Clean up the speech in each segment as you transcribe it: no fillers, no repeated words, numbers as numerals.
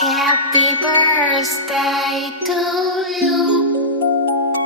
Happy birthday to you.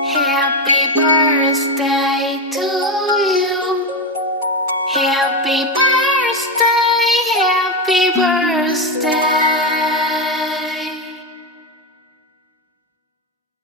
Happy birthday to you. Happy birthday, happy birthday.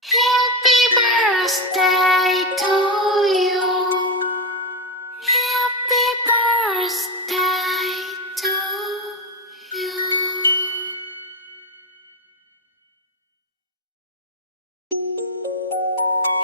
Happy birthday to you. Happy birthday to you.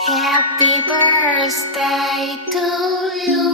Happy birthday to you.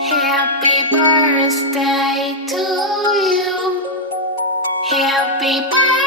Happy birthday to you. Happy birthday.